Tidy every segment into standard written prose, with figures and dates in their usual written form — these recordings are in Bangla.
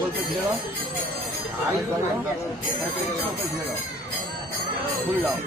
বলতে ঘিরে দাও ফুল দাও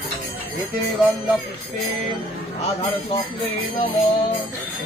এতে গন্ধ পুষ্পে আধার চক্রে নম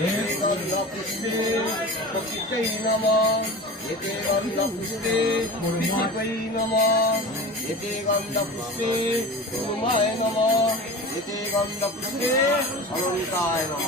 এতে গন্ধ পুষ্পে প্রকৃতৈ নম এতে গন্ধ পুষ্পে বিষ্ণুপৈ নম এতে গন্ধ পুষ্পে উমায় নম এতে গন্ধ পুষ্পে অনন্তায় নম।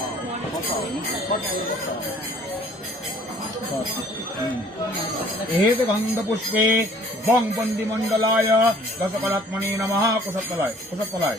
एत गंध पुष्पे बंग बंदी मंडलाय दशकलात्मने नमः कुशतलाय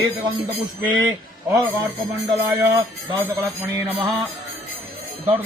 एत गंध पुष्पे और गार्क मंडलाय दशकलात्मने नमः दौड़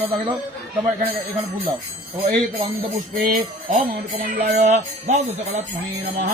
तब एखाने भूल दाओ तो एत गंध पुष्पे अमार्क मंडलाय दशकलात्मने नमः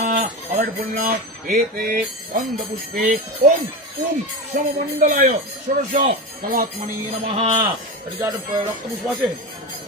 और भूल नाओ एते गंध पुष्पे ओम ओम सममंडलाय षोडश कलात्मने नमः। रक्त पुष्प আছে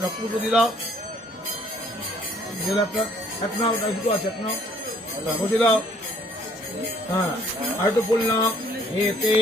রক্ত পুষ্প দিয়ে দাও এক নাও দুটো আছে এক নাও বসে দাও। হ্যাঁ আর একটু বললাম এতে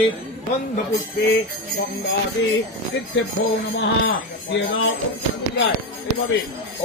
গন্ধ পুষ্পে গঙ্গাদি তীর্থেভ্যো নমঃ দিয়ে দাও এভাবে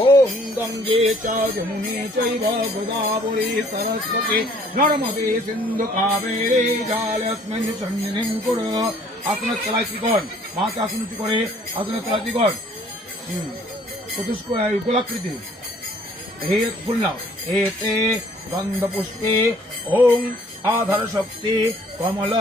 ওম গঙ্গে চ যমুনে চৈব গোদাবরী সরস্বতী নর্মদে সিন্ধু কাবেরী জলেস্মিন সন্নিধিং কুরু। আসনের তলায় ত্রিকোণ মাথা আসন উঁচু করে আসনের তলায় ত্রিকোণ গোলাকৃতি हे पुण्य एते गंध पुष्पे ओम आधार शक्ति कमल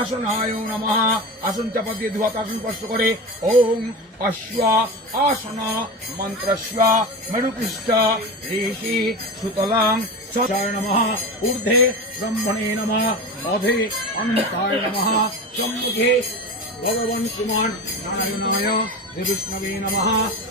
आसनाय नमः। आसन चापा दिए धुआत आसन स्पर्श करे ओम अश्व आसन मंत्रस्व मेरुपृष्ठ ऋषि सुतलां चाय नमः। ऊर्ध्वे ब्रह्मणे नमः अधे अनंताय नमः। सम्मुखे भगवान कुमार नारायणाय विष्णवे नमः।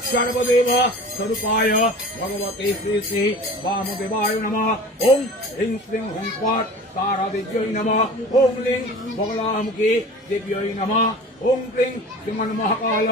सर्वदेव स्वरूपाय भगवते श्री श्री वामदेवाय नमः। ओम ह्रीं श्रीं हुं फट् तारादेव्यै नमः। ओम लिंग बगलामुखी देव्यै नमः। ओम क्लीं श्रीमन्महाकाल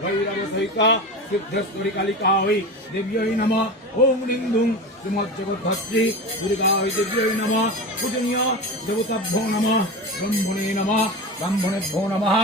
भैरव सहिता सिद्धेश्वरी कालिकायै देव्यै नमः। ओम लिंग दुं श्रीमज्जगद्धत्री दुर्गायै देव्यै नमः। पूजनीय देवताभ्यो नमः। ब्रह्मणे नमः ब्राह्मणेभ्यो नमः।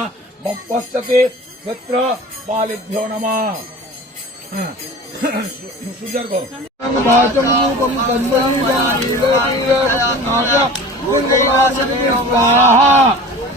पश्चाते क्षेत्र पालेभ्यो नमः। सुजर्ग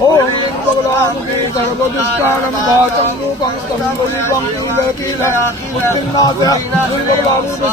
ओम भगवामुखे सर्वदुष्टानं वाचं रूपं स्तम्भलिपं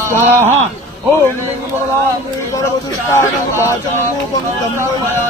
स्वाहा। ओम लिंग भगवामुखे सर्वदुष्टानं वाचं रूपं स्तम्भलिपं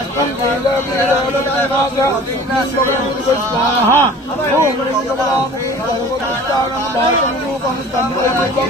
स्वाहा। ओम लिंग भगवामुखे सर्वदुष्टानं वाचं रूपं स्तम्भलिपं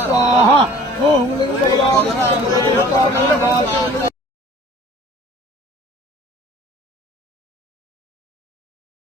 स्वाहा। ओम लिंग भगवामुखे सर्वदुष्टानं वाचं